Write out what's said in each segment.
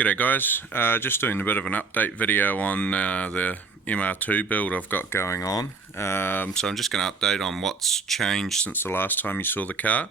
G'day guys, just doing a bit of an update video on the MR2 build I've got going on. So I'm just going to update on what's changed since the last time you saw the car.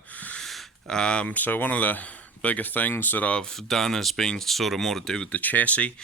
So one of the bigger things that I've done has been sort of more to do with the chassis.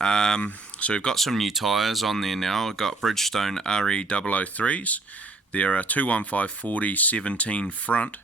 So we've got some new tyres on there now. I've got Bridgestone RE003s. They're a 215/40/17 front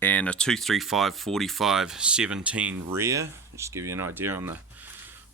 and a 235/45/17 rear. Just to give you an idea on the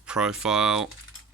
profile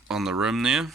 on the rim there.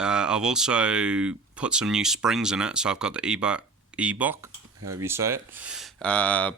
I've also put some new springs in it, so I've got the EBOK, however you say it,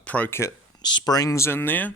Pro Kit springs in there.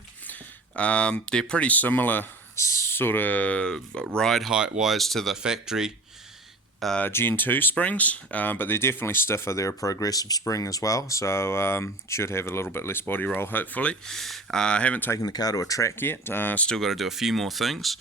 They're pretty similar sort of ride height wise to the factory Gen 2 springs, but they're definitely stiffer. They're a progressive spring as well, so should have a little bit less body roll hopefully. I haven't taken the car to a track yet, still got to do a few more things.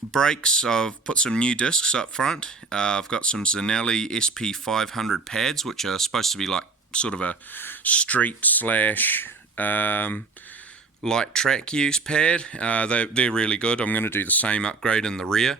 Brakes, I've put some new discs up front. I've got some Zanelli SP500 pads, which are supposed to be like sort of a street slash light track use pad. They're really good. I'm going to do the same upgrade in the rear.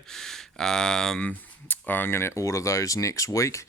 I'm going to order those next week.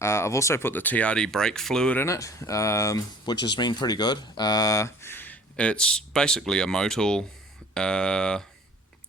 I've also put the TRD brake fluid in it, which has been pretty good. It's basically a Motul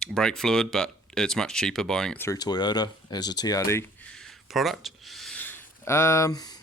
brake fluid, but it's much cheaper buying it through Toyota as a TRD product.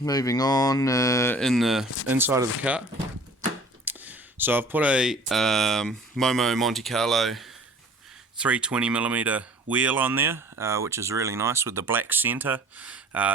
Moving on, in the inside of the car. So I've put a Momo Monte Carlo 320mm wheel on there, which is really nice with the black center.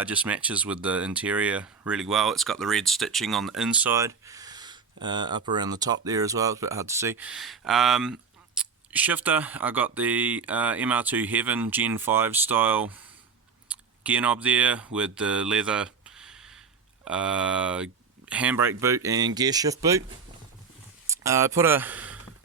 Just matches with the interior really well. It's got the red stitching on the inside, up around the top there as well. It's a bit hard to see. Shifter, I got the MR2 Heaven Gen 5 style gear knob there with the leather handbrake boot and gear shift boot. I put a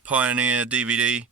Pioneer DVD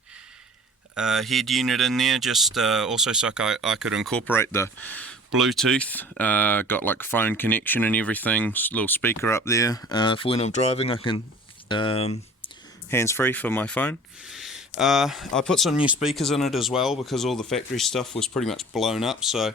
head unit in there, just also so I could incorporate the Bluetooth. Got like phone connection and everything, little speaker up there. For when I'm driving I can hands-free for my phone. I put some new speakers in it as well because all the factory stuff was pretty much blown up. So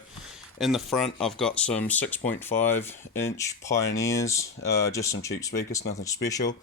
in the front I've got some 6.5-inch Pioneers, just some cheap speakers, nothing special.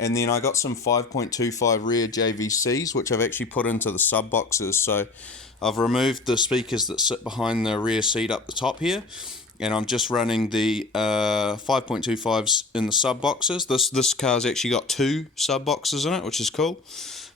And then I got some 5.25 rear JVCs, which I've actually put into the sub boxes. So I've removed the speakers that sit behind the rear seat up the top here, and I'm just running the 5.25s in the sub boxes. This car's actually got two sub boxes in it, which is cool.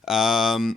The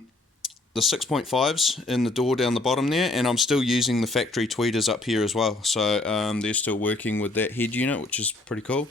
6.5s in the door down the bottom there, and I'm still using the factory tweeters up here as well. So they're still working with that head unit, which is pretty cool.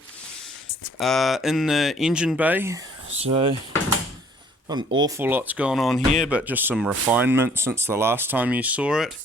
In the engine bay, so not an awful lot's going on here, but just some refinement since the last time you saw it.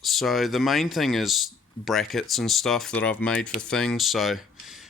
So the main thing is brackets and stuff that I've made for things. So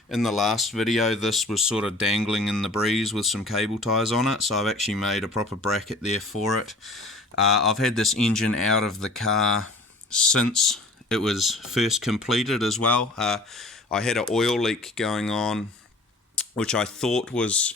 in the last video this was sort of dangling in the breeze with some cable ties on it, so I've actually made a proper bracket there for it. I've had this engine out of the car since it was first completed as well. I had an oil leak going on, which I thought was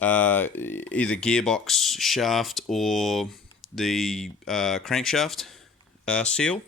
either gearbox shaft or the crankshaft seal.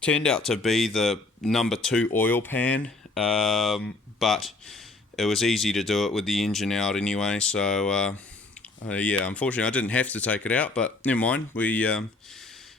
Turned out to be the number 2 oil pan, but it was easy to do it with the engine out anyway. So yeah, unfortunately I didn't have to take it out, but never mind. We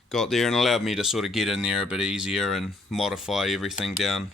got there and allowed me to sort of get in there a bit easier and modify everything down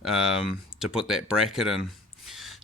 to put that bracket in.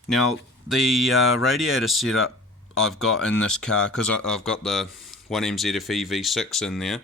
Now the radiator setup I've got in this car, because I've got the 1mz-fe V6 in there.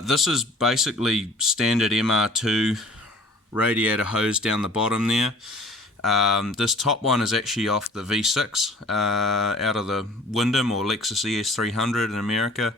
This is basically standard MR2 radiator hose down the bottom there. This top one is actually off the V6 out of the Wyndham or Lexus ES300 in America.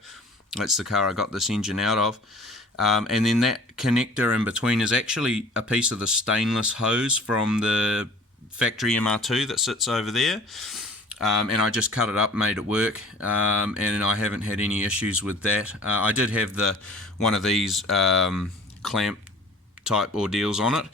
That's the car I got this engine out of. And then that connector in between is actually a piece of the stainless hose from the factory MR2 that sits over there. And I just cut it up, made it work, and I haven't had any issues with that. I did have one of these clamp type ordeals on it,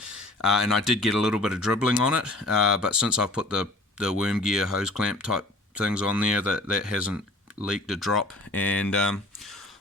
and I did get a little bit of dribbling on it, but since I've put the worm gear hose clamp type things on there that hasn't leaked a drop, and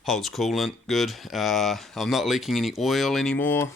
holds coolant good. I'm not leaking any oil anymore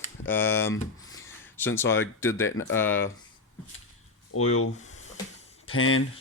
since I did that oil pan.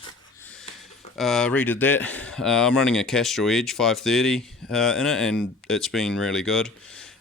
Redid that. I'm running a Castrol Edge 530 in it, and it's been really good.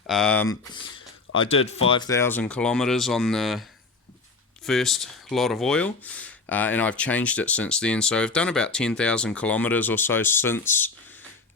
I did 5,000 kilometers on the first lot of oil, and I've changed it since then. So I've done about 10,000 kilometers or so since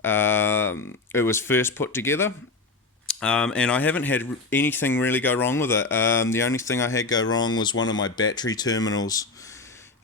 it was first put together, and I haven't had anything really go wrong with it. The only thing I had go wrong was one of my battery terminals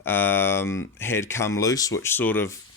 had come loose, which sort of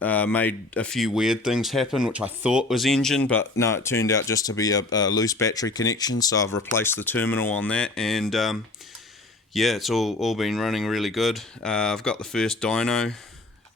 made a few weird things happen, which I thought was engine, but no, it turned out just to be a loose battery connection. So I've replaced the terminal on that, and yeah, it's all been running really good. I've got the first dyno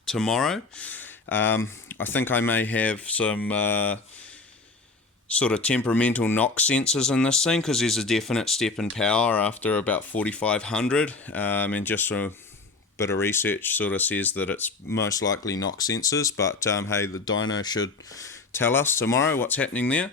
tomorrow. I think I may have some sort of temperamental knock sensors in this thing, because there's a definite step in power after about 4,500, and just a bit of research sort of says that it's most likely knock sensors, but hey, the dyno should tell us tomorrow what's happening there.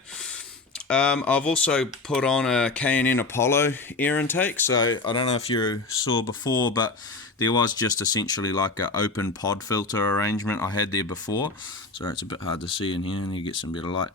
I've also put on a K&N Apollo air intake, so I don't know if you saw before, but there was just essentially like an open pod filter arrangement I had there before. Sorry, it's a bit hard to see in here, and you get some better light.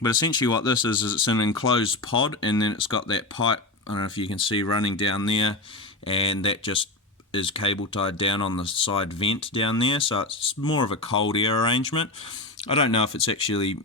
But essentially what this is it's an enclosed pod, and then it's got that pipe, I don't know if you can see, running down there, and that just is cable tied down on the side vent down there, so it's more of a cold air arrangement. I don't know if it's actually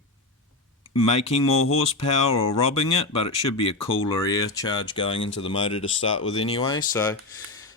making more horsepower or robbing it, but it should be a cooler air charge going into the motor to start with anyway, so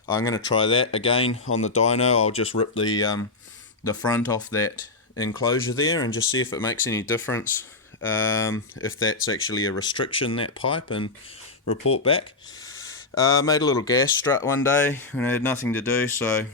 I'm going to try that again on the dyno. I'll just rip the front off that enclosure there and just see if it makes any difference, if that's actually a restriction, that pipe, and report back. Made a little gas strut one day when I had nothing to do, so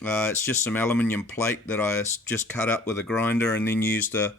it's just some aluminium plate that I just cut up with a grinder and then used a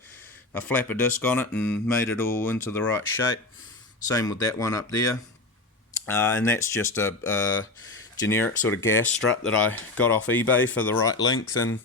flapper disc on it and made it all into the right shape. Same with that one up there, and that's just a generic sort of gas strut that I got off eBay for the right length, and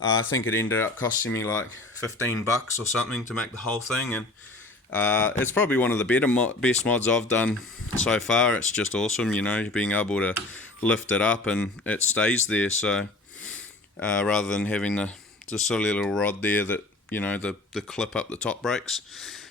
I think it ended up costing me like $15 or something to make the whole thing, and it's probably one of the best mods I've done so far. It's just awesome, you know, being able to lift it up and it stays there, so rather than having the silly little rod there that, you know, the clip up the top breaks.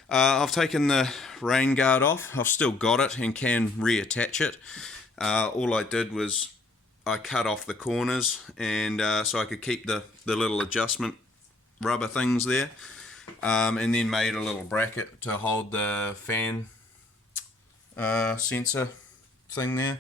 I've taken the rain guard off. I've still got it and can reattach it. All I did was I cut off the corners, and so I could keep the little adjustment rubber things there, and then made a little bracket to hold the fan sensor thing there.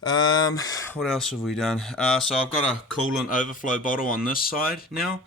What else have we done? So I've got a coolant overflow bottle on this side now.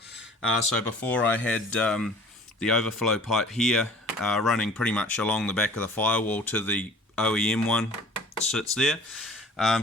So before I had the overflow pipe here running pretty much along the back of the firewall to the OEM one sits there.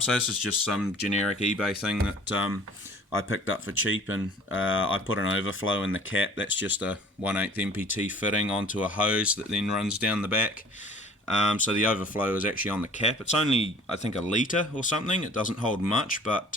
So this is just some generic eBay thing that I picked up for cheap, and I put an overflow in the cap. That's just a 1/8 MPT fitting onto a hose that then runs down the back. So the overflow is actually on the cap. It's only, I think, a litre or something. It doesn't hold much, but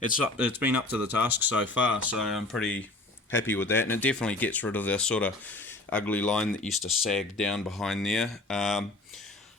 it's been up to the task so far, so I'm pretty happy with that, and it definitely gets rid of the sort of ugly line that used to sag down behind there.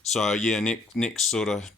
So yeah, next sort of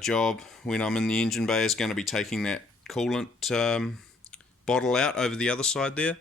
job when I'm in the engine bay is going to be taking that coolant bottle out over the other side there.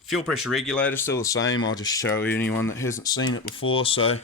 Fuel pressure regulator still the same. I'll just show anyone that hasn't seen it before. So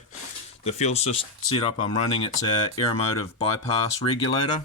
the fuel setup I'm running, it's a aeromotive bypass regulator.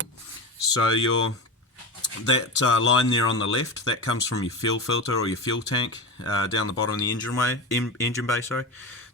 So that line there on the left, that comes from your fuel filter or your fuel tank down the bottom of the engine bay. Sorry.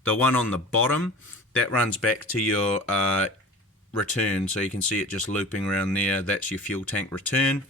The one on the bottom, that runs back to your return, so you can see it just looping around there. That's your fuel tank return.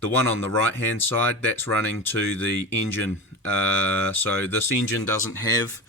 The one on the right hand side, that's running to the engine. So this engine doesn't have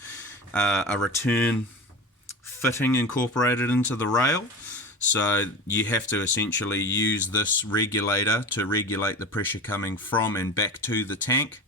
a return fitting incorporated into the rail, so you have to essentially use this regulator to regulate the pressure coming from and back to the tank.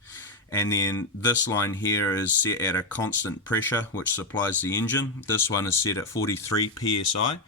And then this line here is set at a constant pressure which supplies the engine. This one is set at 43 psi.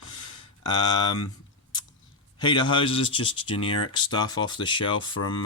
Heater hoses, just generic stuff off the shelf from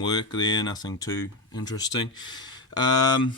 work there, nothing too interesting. The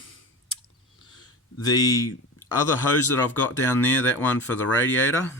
other hose that I've got down there, that one for the radiator,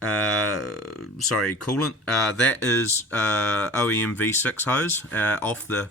sorry, coolant, that is OEM V6 hose off the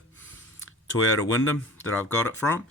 Toyota Windham that I've got it from.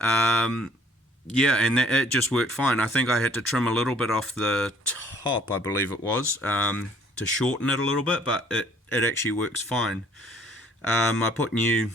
Yeah, and it just worked fine. I think I had to trim a little bit off the top, I believe it was, to shorten it a little bit, but it actually works fine. I put new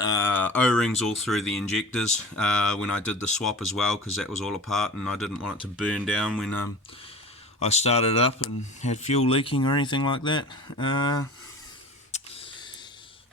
O-rings all through the injectors when I did the swap as well, because that was all apart and I didn't want it to burn down when I started it up and had fuel leaking or anything like that.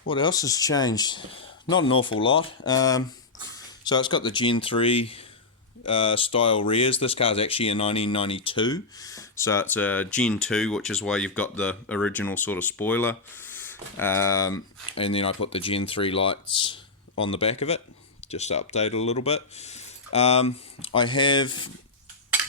What else has changed? Not an awful lot. So it's got the Gen 3 style rears. This car's actually a 1992, so it's a Gen 2, which is why you've got the original sort of spoiler. And then I put the Gen 3 lights on the back of it, just to update it a little bit. I have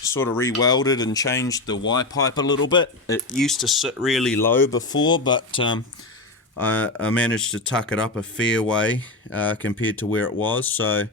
sort of re-welded and changed the Y pipe a little bit. It used to sit really low before, but I managed to tuck it up a fair way compared to where it was. So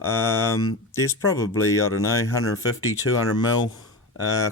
there's probably, I don't know, 150, 200 mil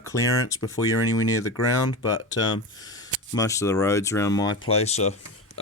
clearance before you're anywhere near the ground, but most of the roads around my place are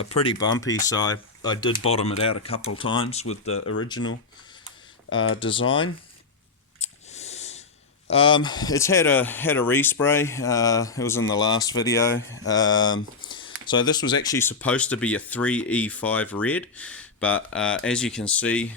pretty bumpy, so I did bottom it out a couple of times with the original design. It's had a respray. It was in the last video. So this was actually supposed to be a 3E5 red, but as you can see,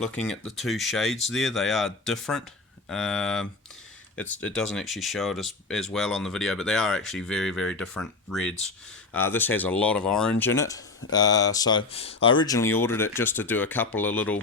looking at the two shades there, they are different. It doesn't actually show it as well on the video, but they are actually very, very different reds. This has a lot of orange in it. So I originally ordered it just to do a couple of little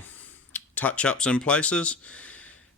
touch-ups in places,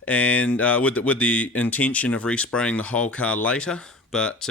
and with the intention of respraying the whole car later, but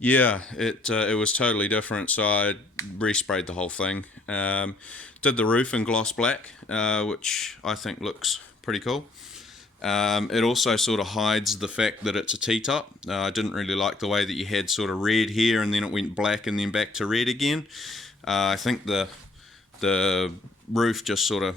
yeah, it was totally different, so I resprayed the whole thing. Did the roof in gloss black, which I think looks pretty cool. It also sort of hides the fact that it's a T-top. I didn't really like the way that you had sort of red here and then it went black and then back to red again. I think the roof just sort of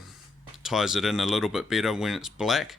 ties it in a little bit better when it's black.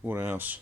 What else?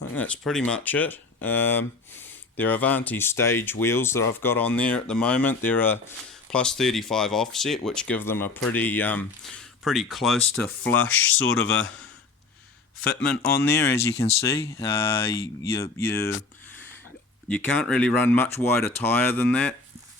I think that's pretty much it. They're Avanti stage wheels that I've got on there at the moment. They're a plus 35 offset, which give them a pretty close to flush sort of a fitment on there, as you can see. You can't really run much wider tyre than that.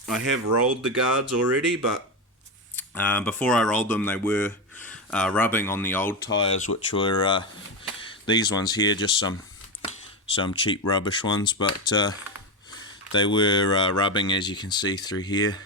I have rolled the guards already, but before I rolled them, they were rubbing on the old tyres, which were these ones here, just some cheap rubbish ones, but they were rubbing, as you can see through here.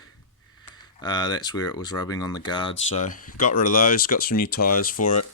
That's where it was rubbing on the guards, so got rid of those, got some new tyres for it,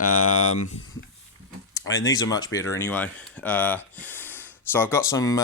and these are much better anyway. So I've got some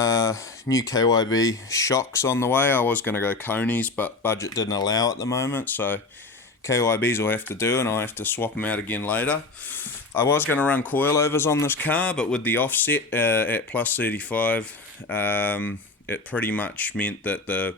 new Kyb Shocks on the way. I was going to go Coney's, but budget didn't allow at the moment, so Kyb's will have to do, and I'll have to swap them out again later. I was going to run coilovers on this car, but with the offset at plus 35, it pretty much meant that the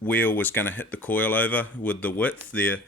wheel was going to hit the coilover with the width. They're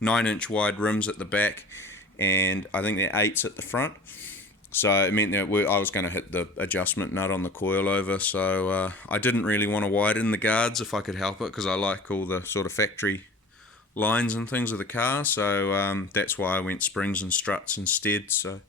9-inch wide rims at the back, and I think they're 8s at the front. So it meant that I was going to hit the adjustment nut on the coilover, so I didn't really want to widen the guards if I could help it, because I like all the sort of factory lines and things of the car, so that's why I went springs and struts instead. So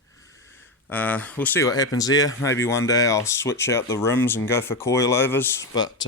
we'll see what happens there. Maybe one day I'll switch out the rims and go for coilovers, but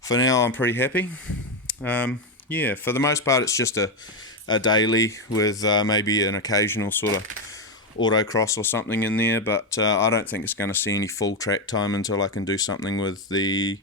for now I'm pretty happy. Yeah, for the most part it's just a daily with maybe an occasional sort of autocross or something in there, but I don't think it's going to see any full track time until I can do something with the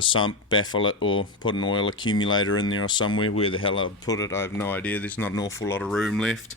sump, baffle it, or put an oil accumulator in there or somewhere. Where the hell I'll put it, I have no idea. There's not an awful lot of room left.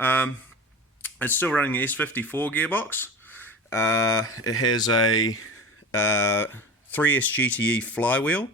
It's still running the S54 gearbox. It has a 3S GTE flywheel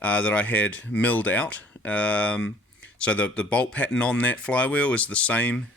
that I had milled out. So the bolt pattern on that flywheel is the same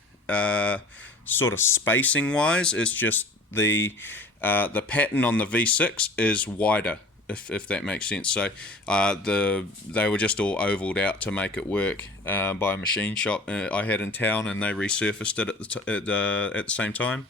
sort of spacing wise. It's just the pattern on the V6 is wider, if that makes sense. So they were just all ovaled out to make it work by a machine shop I had in town, and they resurfaced it at the same time.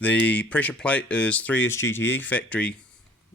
The pressure plate is 3SGTE factory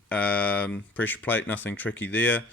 pressure plate, nothing tricky there.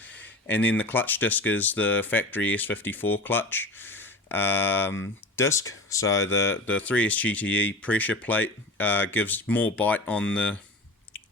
And then the clutch disc is the factory S54 clutch disc. So the 3SGTE pressure plate gives more bite on the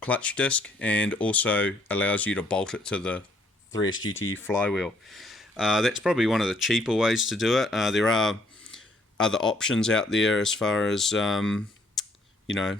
clutch disc and also allows you to bolt it to the 3SGTE flywheel. That's probably one of the cheaper ways to do it. There are other options out there as far as you know,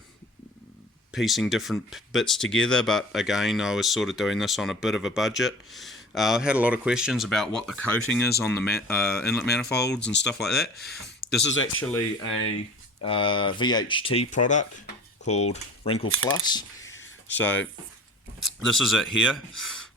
piecing different bits together, but again, I was sort of doing this on a bit of a budget. I had a lot of questions about what the coating is on the inlet manifolds and stuff like that. This is actually a VHT product called Wrinkle Plus. So this is it here.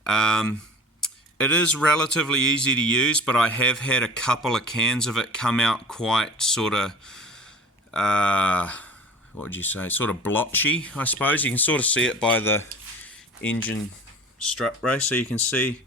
It is relatively easy to use, but I have had a couple of cans of it come out quite sort of what would you say, sort of blotchy, I suppose. You can sort of see it by the engine strut race, so you can see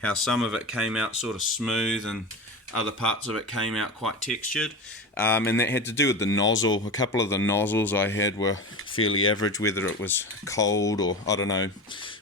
how some of it came out sort of smooth and other parts of it came out quite textured, and that had to do with the nozzle. A couple of the nozzles I had were fairly average, whether it was cold or I don't know,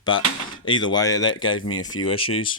but either way that gave me a few issues.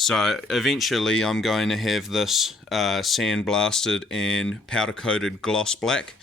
So eventually I'm going to have this sandblasted and powder coated gloss black.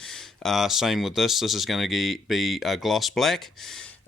Same with this is going to be a gloss black.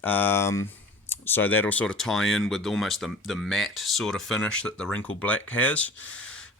So that'll sort of tie in with almost the matte sort of finish that the wrinkle black has.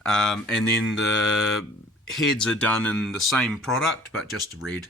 And then the heads are done in the same product but just red.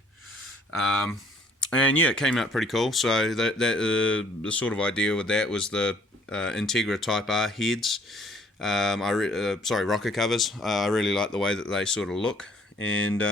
And yeah, it came out pretty cool. So the sort of idea with that was the Integra Type R heads, rocker covers. I really like the way that they sort of look, and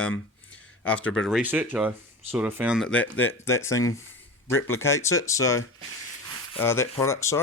after a bit of research I sort of found that thing replicates it, so that product,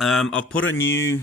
I've put a new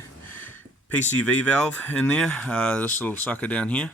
PCV valve in there, this little sucker down here.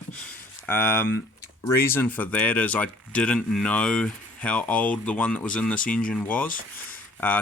Reason for that is I didn't know how old the one that was in this engine was.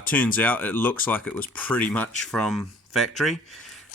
Turns out it looks like it was pretty much from factory.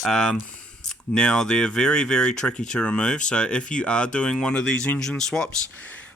Now they're very, very tricky to remove, so if you are doing one of these engine swaps,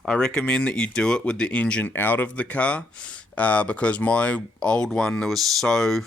I recommend that you do it with the engine out of the car, because my old one that was so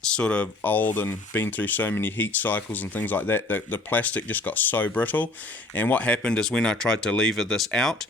sort of old and been through so many heat cycles and things like that, the plastic just got so brittle, and what happened is when I tried to lever this out,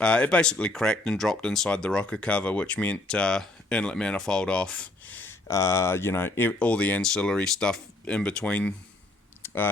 it basically cracked and dropped inside the rocker cover, which meant inlet manifold off, you know, all the ancillary stuff in between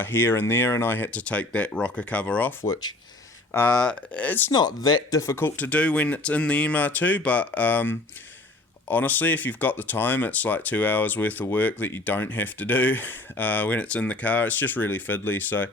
here and there, and I had to take that rocker cover off, which it's not that difficult to do when it's in the MR2, but honestly, if you've got the time, it's like 2 hours worth of work that you don't have to do when it's in the car. It's just really fiddly, so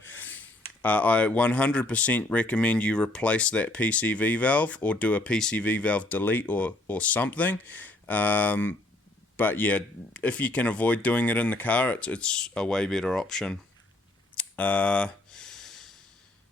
I 100% recommend you replace that PCV valve or do a PCV valve delete or something. But yeah, if you can avoid doing it in the car, it's a way better option.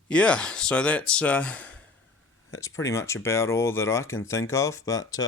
Yeah, so that's pretty much about all that I can think of, but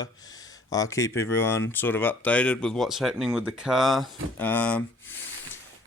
I'll keep everyone sort of updated with what's happening with the car.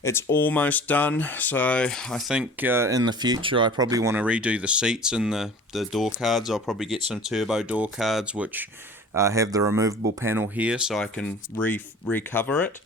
It's almost done, so I think in the future I probably want to redo the seats and the door cards. I'll probably get some turbo door cards which have the removable panel here, so I can recover it,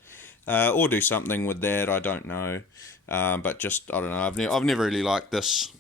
or do something with that. I don't know, but just I don't know. I've never really liked this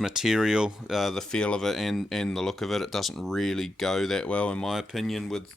material, the feel of it and the look of it. It doesn't really go that well in my opinion with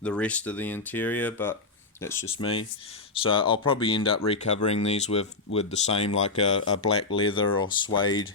the rest of the interior, but that's just me. So I'll probably end up recovering these with the same, like a black leather or suede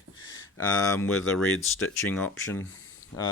with a red stitching option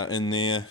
in there,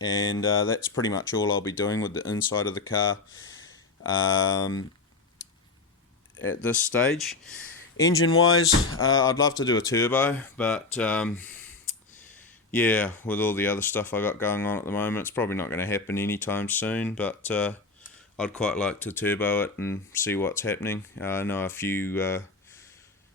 and that's pretty much all I'll be doing with the inside of the car at this stage. Engine wise, I'd love to do a turbo, but yeah, with all the other stuff I got going on at the moment, it's probably not going to happen anytime soon, but I'd quite like to turbo it and see what's happening. I know a few of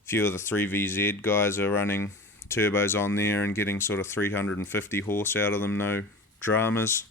the 3VZ guys are running turbos on there and getting sort of 350 horse out of them, no dramas,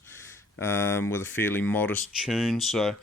with a fairly modest tune, so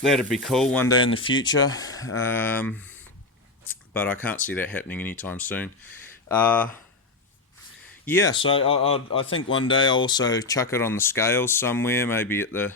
that'd be cool one day in the future, but I can't see that happening anytime soon. Yeah, so I think one day I'll also chuck it on the scales somewhere, maybe at a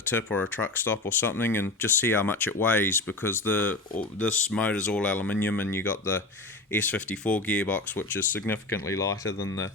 tip or a truck stop or something, and just see how much it weighs, because this motor's all aluminium, and you got the S54 gearbox, which is significantly lighter than the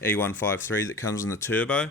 E153 that comes in the turbo.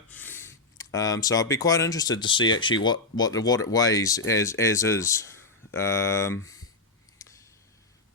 So I'd be quite interested to see actually what it weighs as is.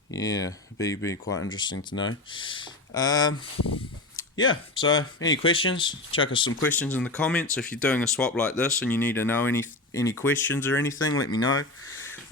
Yeah, be quite interesting to know. Yeah, so any questions, chuck us some questions in the comments. If you're doing a swap like this and you need to know any questions or anything, let me know.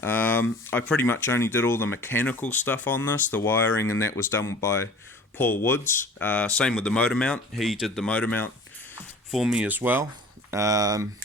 I pretty much only did all the mechanical stuff on this, the wiring, and that was done by Paul Woods. Same with the motor mount, he did the motor mount for me as well. Down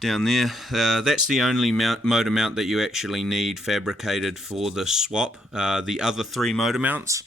there, that's the only motor mount that you actually need fabricated for the swap. The other 3 motor mounts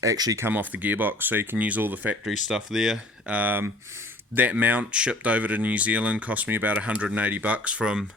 actually come off the gearbox, so you can use all the factory stuff there. That mount shipped over to New Zealand cost me about $180 from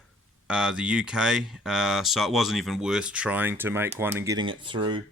the UK, so it wasn't even worth trying to make one and getting it through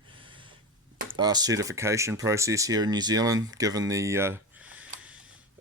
our certification process here in New Zealand, given the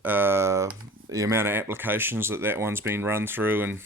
amount of applications that one's been run through, and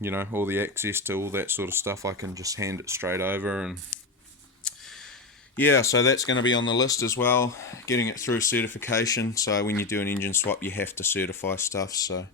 you know, all the access to all that sort of stuff. I can just hand it straight over, and yeah, so that's going to be on the list as well, getting it through certification. So when you do an engine swap, you have to certify stuff, so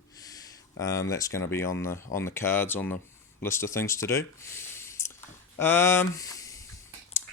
that's going to be on the cards, on the list of things to do.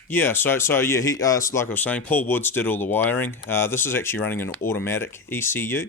Yeah, so yeah, he like I was saying, Paul Woods did all the wiring. This is actually running an automatic ECU,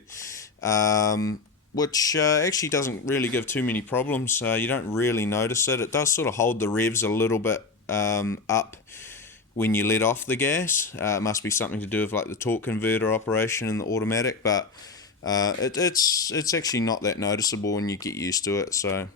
which actually doesn't really give too many problems. You don't really notice it. It does sort of hold the revs a little bit up when you let off the gas. It must be something to do with like the torque converter operation in the automatic, but it's actually not that noticeable when you get used to it. So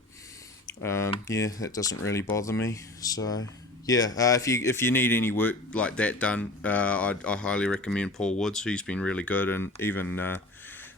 yeah, that doesn't really bother me. So yeah, if you need any work like that done, I highly recommend Paul Woods. He's been really good, and even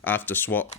after swap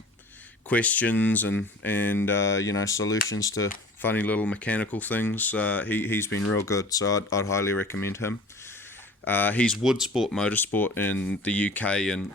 questions and you know, solutions to funny little mechanical things, he's been real good. So I'd highly recommend him. He's Woodsport Motorsport in the UK, and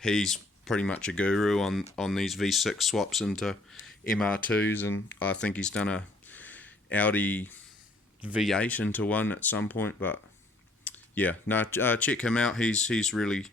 he's pretty much a guru on these V6 swaps into MR2s, and I think he's done a Audi V8 into one at some point. But yeah, no, check him out. He's really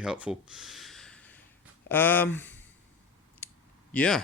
helpful. Yeah,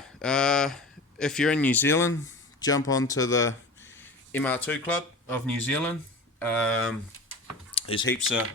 if you're in New Zealand, jump onto the MR2 Club of New Zealand. There's heaps of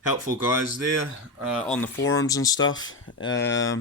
helpful guys there on the forums and stuff. A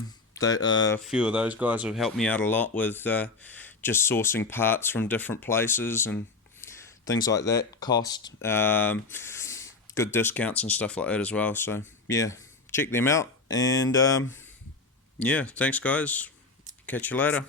few of those guys have helped me out a lot with just sourcing parts from different places and things like that. Cost, good discounts and stuff like that as well. So yeah, check them out, and yeah, thanks guys. Catch you later.